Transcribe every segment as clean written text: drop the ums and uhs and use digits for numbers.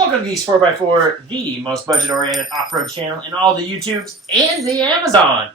Welcome to Geeks 4x4, the most budget-oriented off-road channel in all the YouTubes and the Amazon.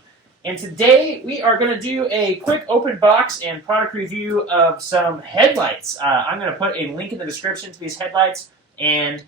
And today we are going to do a quick open box and product review of some headlights. I'm going to put a link in the description to these headlights, and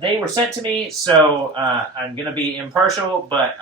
they were sent to me, so I'm going to be impartial, but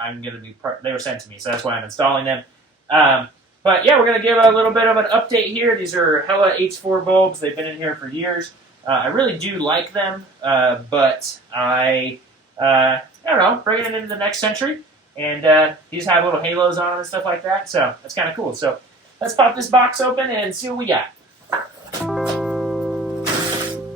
they were sent to me, so that's why I'm installing them. But yeah, we're going to give a little bit of an update here. These are Hella H4 bulbs. They've been in here for years. I really do like them, but I don't know, bringing it into the next century, and these have little halos on them and stuff like that, so that's kind of cool. So let's pop this box open and see what we got.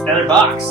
Another box.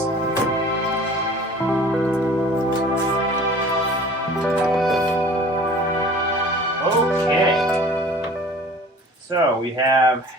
So we have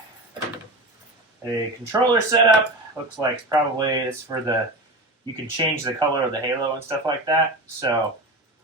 a controller setup. Looks like probably it's for you can change the color of the halo and stuff like that. So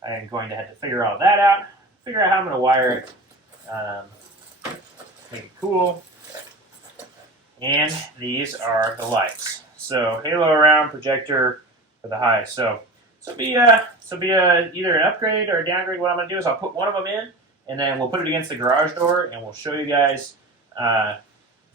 I am going to have to figure all that out. Figure out how I'm going to wire it. Make it cool. And these are the lights. So halo around, projector for the high. So this will be either an upgrade or a downgrade. What I'm going to do is I'll put one of them in, and then we'll put it against the garage door, and we'll show you guys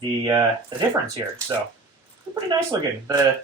the difference here. So they're pretty nice looking. The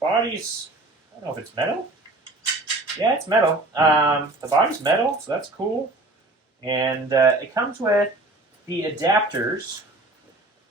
body's, I don't know if it's metal. Yeah, it's metal. The body's metal, so that's cool. And it comes with the adapters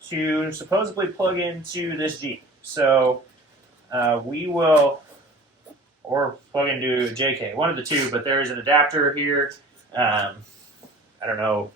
to supposedly plug into this Jeep. So we will, or plug into JK, one of the two, but there is an adapter here. I don't know.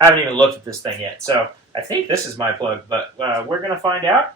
I haven't even looked at this thing yet. So I think this is my plug, but we're going to find out,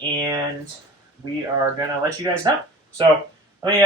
and we are going to let you guys know. So let me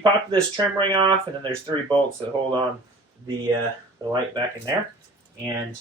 pop this trim ring off, and then there's 3 bolts that hold on the light back in there. And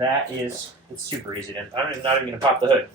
it's super easy. I'm not even going to pop the hood.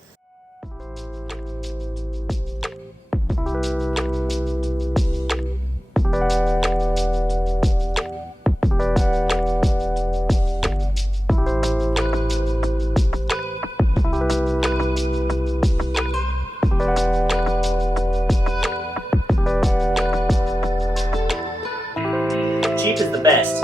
Jeep is the best.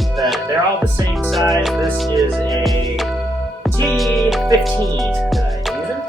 They're all the same size. This is a T15 that I'm using.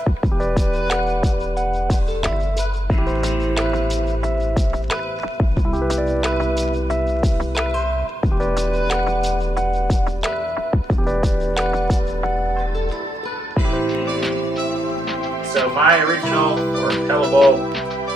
So my original, or Hella bulb,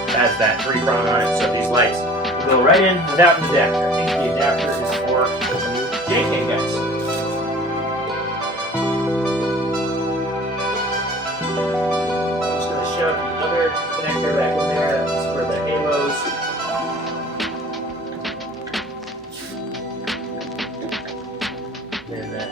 has that 3-prong on it, so these lights go right in without an adapter. I think the adapter is for the new JK guys. I'm just going to shove the other connector back in there. That's for the halos. Then the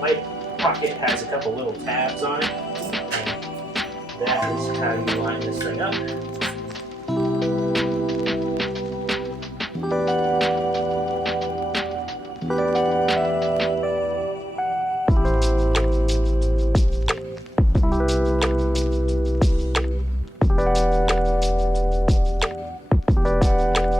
light pocket has a couple little tabs on it. And that is how you line this thing up.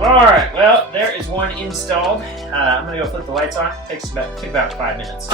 Alright, well, there is one installed. I'm going to go flip the lights on. It takes about 5 minutes.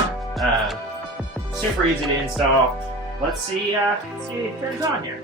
Super easy to install. Let's see if it turns on here.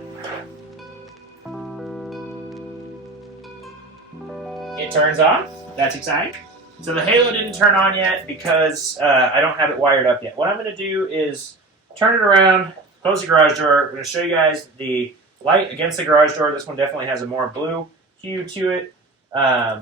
It turns on. That's exciting. So the halo didn't turn on yet because I don't have it wired up yet. What I'm going to do is turn it around, close the garage door. We're going to show you guys the light against the garage door. This one definitely has a more blue hue to it. I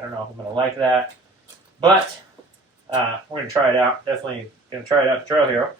don't know if I'm going to like that, but we're going to try it out. Definitely going to try it out the Trail Hero.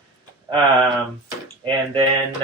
And And then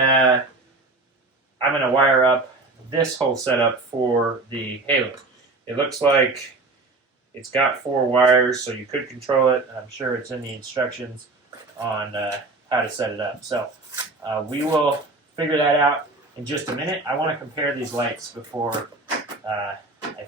I'm going to wire up this whole setup for the halo. It looks like it's got 4 wires, so you could control it. I'm sure it's in the instructions on how to set it up. So we will figure that out in just a minute. I want to compare these lights before I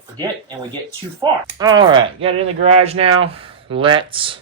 forget and we get too far. All right, got it in the garage now. Let's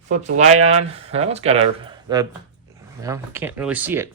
flip the light on. Well, it's got well, can't really see it.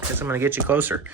Guess I'm going to get you closer.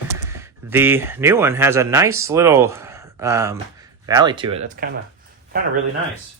The new one has a nice little valley to it. That's kind of really nice.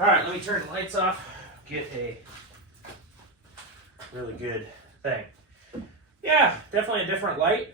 All right, let me turn the lights off. Get a really good thing. Yeah, definitely a different light.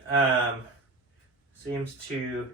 Seems to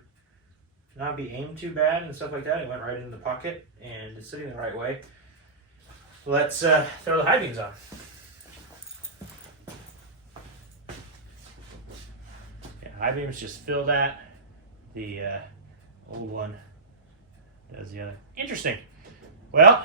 not be aimed too bad and stuff like that. It went right in the pocket and it's sitting the right way. Let's throw the high beams on. Yeah, high beams just fill that. The old one does the other. Interesting. Well,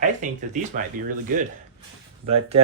I think that these might be really good. But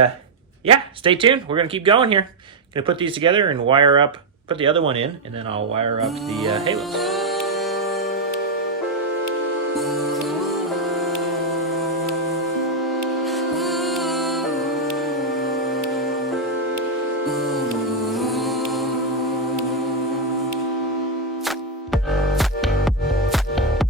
yeah, stay tuned. We're going to keep going here. Going to put these together and wire up, put the other one in, and then I'll wire up the halos.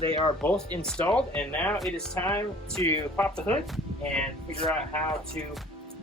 They are both installed, and now it is time to pop the hood and figure out how to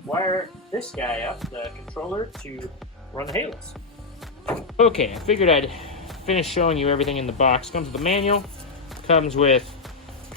wire this guy up, the controller, to run the halos. Okay, I figured I'd finish showing you everything in the box. Comes with a manual, comes with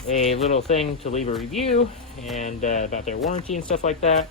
a little thing to leave a review and about their warranty and stuff like that.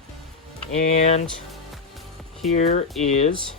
And here is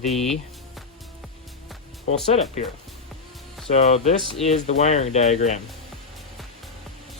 the whole setup here. So this is the wiring diagram.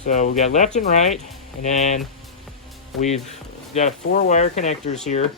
So we got left and right, and then we've got 4 wire connectors here,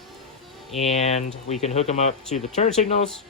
and we can hook them up to the turn signals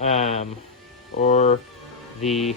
or the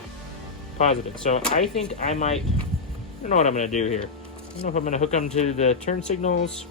positive. So I think I don't know what I'm going to do here. I don't know if I'm going to hook them to the turn signals.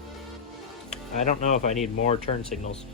I don't know if I need more turn signals.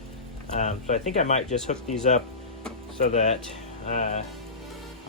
So I think I might just hook these up so that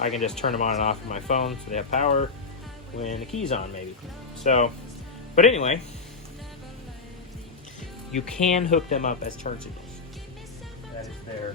I can just turn them on and off on my phone so they have power when the key's on, maybe. So, but anyway, you can hook them up as turn signals. That is their,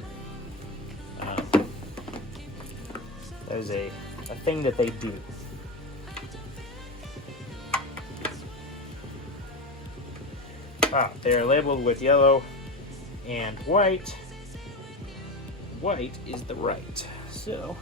that is a thing that they do. They are labeled with yellow and white. White is the right. So,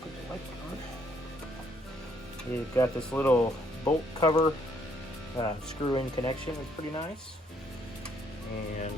put the light on. You've got this little bolt cover screw-in connection. It's pretty nice. And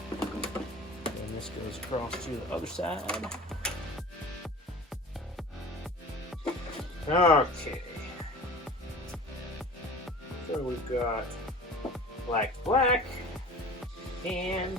then this goes across to the other side. Okay. So we've got black to black and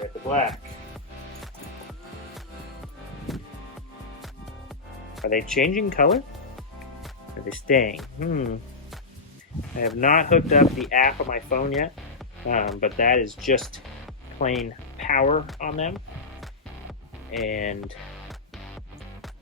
red to black. Are they changing color? Are they staying? I have not hooked up the app on my phone yet, but that is just plain power on them. And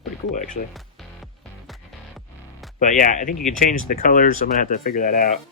pretty cool, actually. But yeah, I think you can change the colors. I'm gonna have to figure that out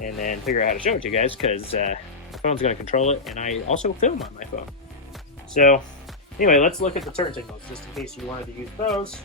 and then figure out how to show it to you guys, because my phone's gonna control it, and I also film on my phone. So anyway, let's look at the turn signals just in case you wanted to use those.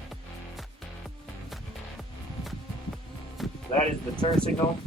That is the turn signal.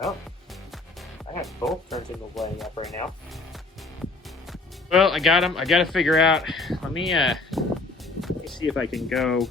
Oh, I have both turn signals lighting up right now. Well, I got them. I got to figure out. Let me see if I can go.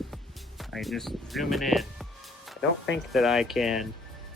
I can just zoom it in. I don't think that I can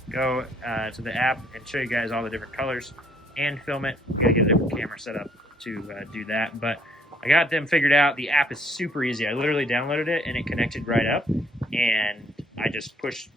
go to the app and show you guys all the different colors and film it. We gotta get a different camera set up to do that. But I got them figured out. The app is super easy. I literally downloaded it and it connected right up. And I just pushed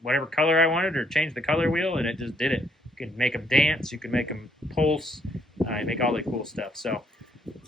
whatever color I wanted, or change the color wheel, and it just did it. You can make them dance, you can make them pulse, you make all the cool stuff. So,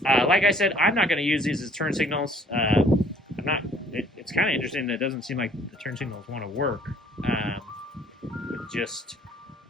like I said, I'm not going to use these as turn signals. I'm not. It's kind of interesting that it doesn't seem like the turn signals want to work with just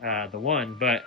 the one, but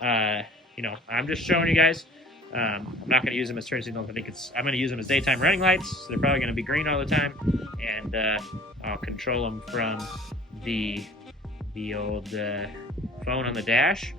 I'm just showing you guys. I'm not going to use them as turn signals. I'm going to use them as daytime running lights. So they're probably going to be green all the time, and I'll control them from the old phone on the dash.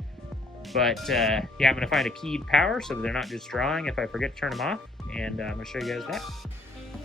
But I'm going to find a keyed power so that they're not just drawing if I forget to turn them off, and I'm going to show you guys that.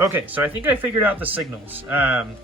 Okay, so I think I figured out the signals.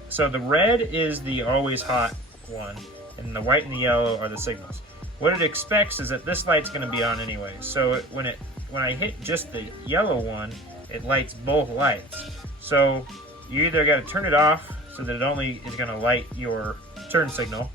So the red is the always hot one, and the white and the yellow are the signals. What it expects is that this light's going to be on anyway. So when I hit just the yellow one, it lights both lights. So you either got to turn it off so that it only is going to light your turn signal,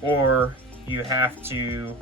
or you have to,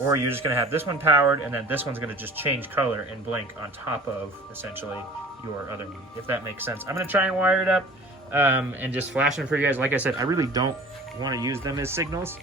or you're just going to have this one powered, and then this one's going to just change color and blink on top of essentially your other one, if that makes sense. I'm going to try and wire it up and just flash them for you guys. Like I said, I really don't want to use them as signals.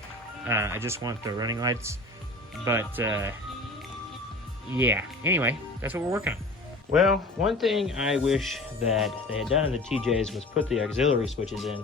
I just want the running lights. But yeah, anyway, that's what we're working on. Well, one thing I wish that they had done in the TJs was put the auxiliary switches in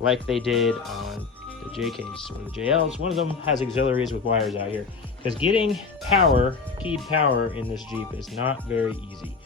like they did on the JKs or the JLs. One of them has auxiliaries with wires out here, because getting power, keyed power in this Jeep is not very easy.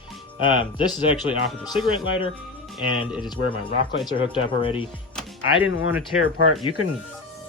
This is actually off of the cigarette lighter, and it is where my rock lights are hooked up already. I didn't want to tear apart. You can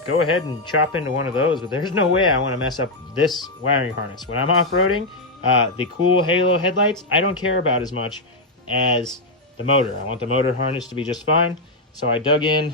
go ahead and chop into one of those, but there's no way I want to mess up this wiring harness. When I'm off-roading, the cool halo headlights, I don't care about as much as the motor. I want the motor harness to be just fine. So I dug in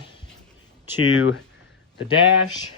to the dash,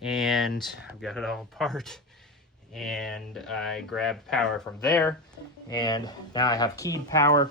and I've got it all apart, and I grabbed power from there, and now I have keyed power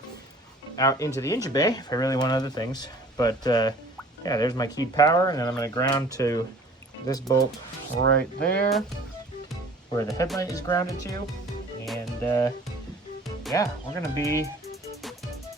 out into the engine bay if I really want other things. But yeah, there's my keyed power, and then I'm going to ground to this bolt right there where the headlight is grounded to, and yeah, we're going to be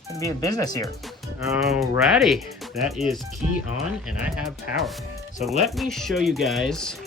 in business here. Alrighty, that is key on, and I have power. So let me show you guys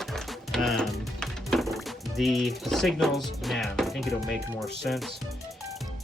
the signals now. I think it'll make more sense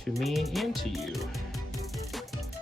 to me and to you.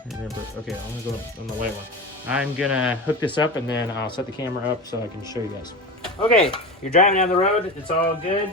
Remember, okay, I'm gonna go on the white one. I'm gonna hook this up, and then I'll set the camera up so I can show you guys. Okay, you're driving down the road, it's all good.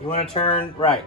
You wanna turn right.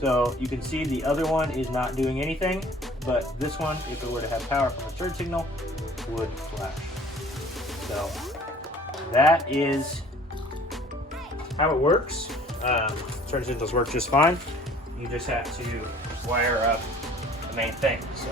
So you can see the other one is not doing anything, but this one, if it were to have power from a third signal, would flash. So that is how it works. Turn signals work just fine. You just have to wire up the main thing. So,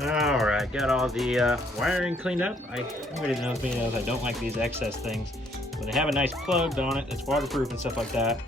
all right, got all the wiring cleaned up. Everybody knows me knows I don't like these excess things. When they have a nice plug on it that's waterproof and stuff like that,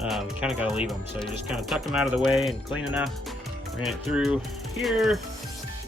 you kind of got to leave them. So you just kind of tuck them out of the way and clean enough. Ran it through here,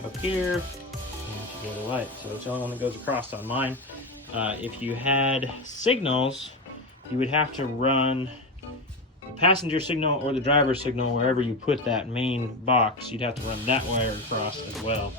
up here, and you get a light. So it's the only one that goes across on mine. If you had signals, you would have to run the passenger signal or the driver signal wherever you put that main box. You'd have to run that wire across as well.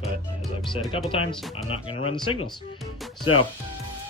But as I've said a couple times, I'm not going to run the signals. So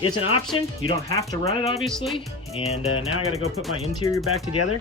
it's an option. You don't have to run it, obviously. And now I got to go put my interior back together,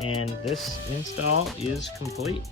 and this install is complete.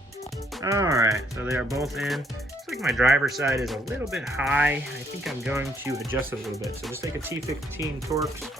All right, so they are both in. Looks like my driver's side is a little bit high. I think I'm going to adjust it a little bit. So just take a T15 Torx.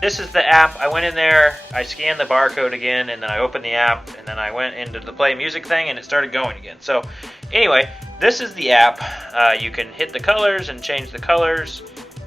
This is the app. I went in there, I scanned the barcode again, and then I opened the app, and then I went into the play music thing, and it started going again. So anyway, this is the app. You can hit the colors and change the colors.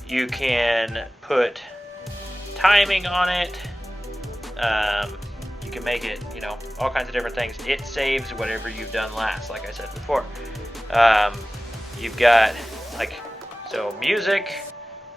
You can put timing on it. You can make it, all kinds of different things. It saves whatever you've done last, like I said before. You've got, music.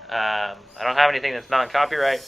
I don't have anything that's non-copyright.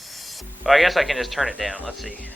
Oh, I guess I can just turn it down. Let's see.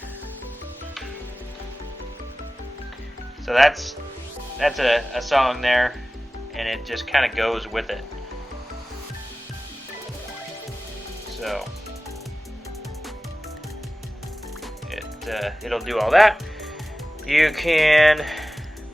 So that's a song there, and it just kind of goes with it. So it'll do all that. you can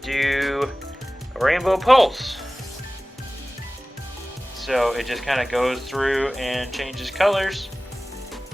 do a rainbow pulse. So it just kind of goes through and changes colors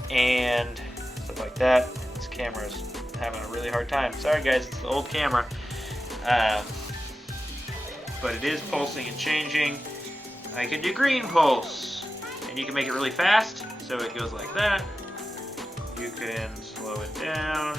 and stuff like that. This camera's having a really hard time. Sorry guys, it's the old camera. But it is pulsing and changing. I can do green pulse, and you can make it really fast, so it goes like that. You can slow it down.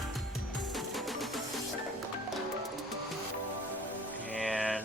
And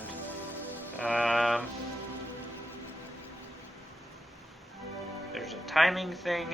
there's a timing thing,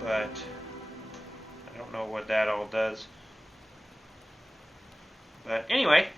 but I don't know what that all does. But anyway,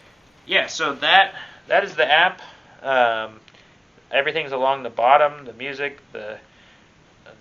yeah, so that is the app. Everything's along the bottom, the music,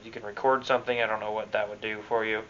you can record something. I don't know what that would do for you.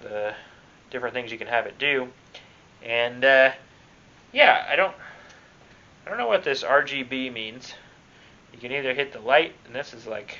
The different things you can have it do. And yeah, I don't know what this RGB means. You can either hit the light, and this is like,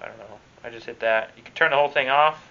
I don't know, I just hit that. You can turn the whole thing off,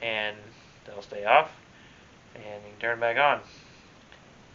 and they'll stay off, and you can turn it back on.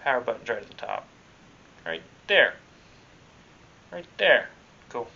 Power button's right at the top. Right there. Right there. Cool.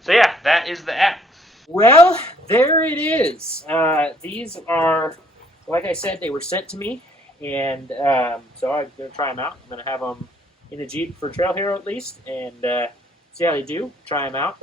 So yeah, that is the app. Well, there it is. These are, like I said, they were sent to me, and so I'm going to try them out. I'm going to have them in the Jeep for Trail Hero at least, and see how they do. Try them out.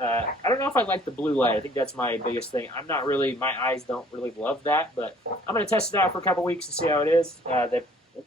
I don't know if I like the blue light. I think that's my biggest thing. I'm not really, my eyes don't really love that, but I'm going to test it out for a couple weeks and see how it is. They're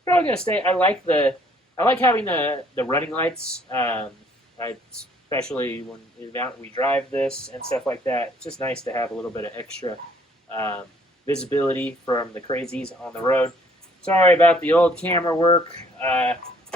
probably going to stay. I like having the running lights, especially when we drive this and stuff like that. It's just nice to have a little bit of extra visibility from the crazies on the road. Sorry about the old camera work.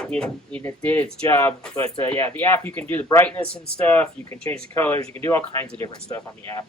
It did its job, but yeah, the app, you can do the brightness and stuff. You can change the colors. You can do all kinds of different stuff on the app.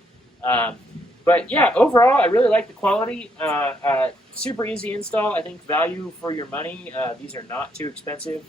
But yeah, overall, I really like the quality. Super easy install. I think value for your money. These are not too expensive.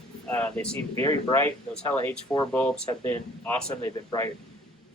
They seem very bright. Those Hella H4 bulbs have been awesome. They've been bright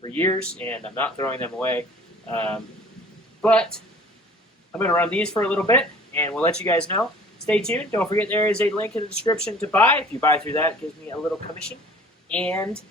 for years, and I'm not throwing them away. But I'm going to run these for a little bit, and we'll let you guys know. Stay tuned. Don't forget there is a link in the description to buy. If you buy through that, it gives me a little commission. And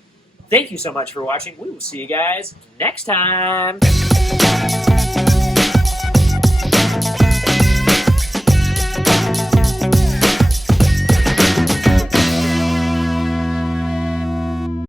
thank you so much for watching. We will see you guys next time.